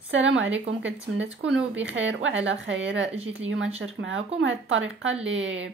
السلام عليكم، كنتمنى تكونوا بخير وعلى خير. جيت اليوم نشارك معكم هذه الطريقه اللي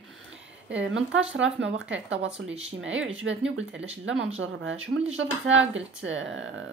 منتشره في مواقع التواصل الاجتماعي وعجبتني وقلت علاش لا ما نجربهاش. وملي جربتها قلت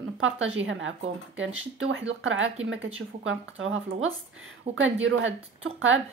نبارطاجيها معكم. كنشدوا واحد القرعه كما كتشوفوا كنقطعوها في الوسط وكنديروا هاد الثقاب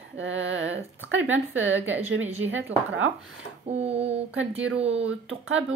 تقريبا في جميع جهات القرعه وكنديروا الثقاب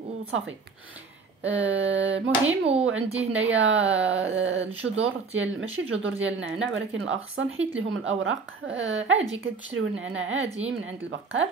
وصافي. المهم وعندي هنايا الجذور ديال ماشي الجذور ديال النعناع ولكن الاغصان، حيت لهم الاوراق. عادي كتشريو النعناع عادي من عند البقال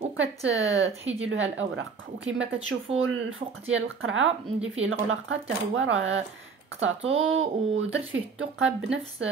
وكتحيدي له الاوراق. وكما كتشوفوا الفوق ديال القرعه اللي فيه الغلاقه حتى هو راه قطعته ودرت فيه الثقب بنفس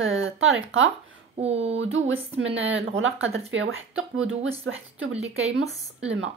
الطريقه، ودوزت من الغلاقه درت فيها واحد الثقب ودوزت واحد الثوب اللي كيمص الماء.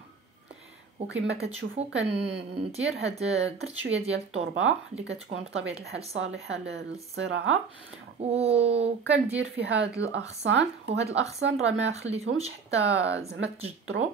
وكما كتشوفوا كندير درت شويه ديال التربه اللي كتكون بطبيعه الحال صالحه للزراعه، وكندير فيها هاد الاغصان. وهاد الاغصان راه ما خليتهمش حتى زعما تجدروا،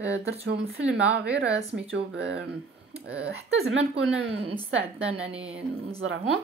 درتهم في الماء غير سميتو حتى زعما نكون مستعده انني نزرعهم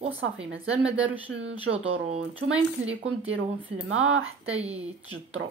وصافي. مازال ما داروش الجذور، وانتم يمكن لكم ديروهم في الماء حتى يتجدروا.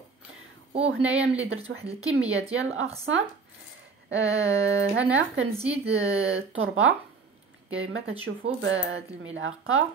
وهنايا ملي درت واحد الكميه ديال الاغصان هنا كنزيد التربه كما كتشوفوا بهاد الملعقه،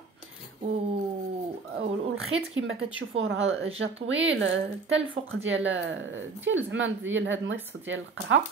والخيط كما كتشوفوا راه جا طويل حتى الفوق ديال زعما ديال هاد النصف ديال القرعه،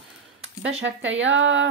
باش هكايا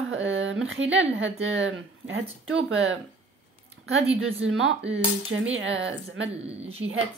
من خلال هاد الثوب غادي يدوز الماء لجميع زعما الجهات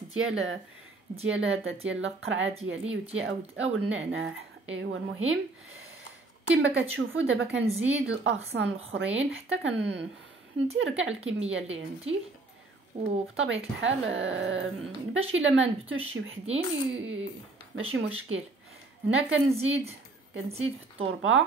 ديال القرعه ديالي او النعناع. ايوا المهم كما كتشوفوا دابا كنزيد الاغصان الاخرين حتى كندير كاع الكميه اللي عندي. وبطبيعه الحال باش الا ما نبتوش شي وحدين ماشي مشكل. هنا كنزيد في التربه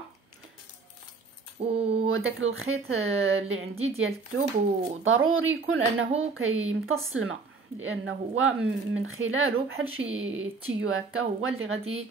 وداك الخيط اللي عندي ديال الثوب، وضروري يكون انه كيمتص الماء لانه هو من خلاله بحال شي تيو هكا هو اللي غادي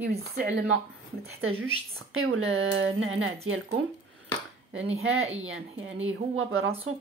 يوزع الماء. ما تحتاجوش تسقيو النعناع ديالكم نهائيا، يعني هو براسو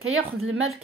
كياخذ الماء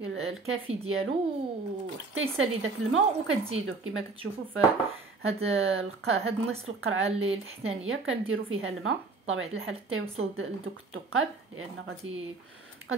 الكافي ديالو حتى يسالي داك الماء. وكتزيدوه كما كتشوفوا في هاد النصف القرعه اللي الحدانيه كنديروا فيها الماء بطبيعه الحال حتى يوصل لدوك الثقاب لان غادي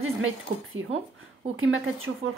زعما يتكب فيهم. وكما كتشوفوا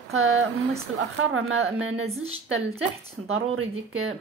النصف الاخر ما نازلش حتى لتحت، ضروري ديك.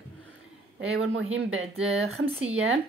ايوا المهم بعد 5 ايام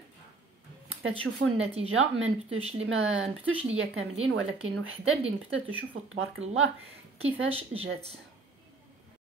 كتشوفوا النتيجه. ما نبتوش ليا كاملين ولكن وحده اللي نبتات، شوفوا تبارك الله كيفاش جات.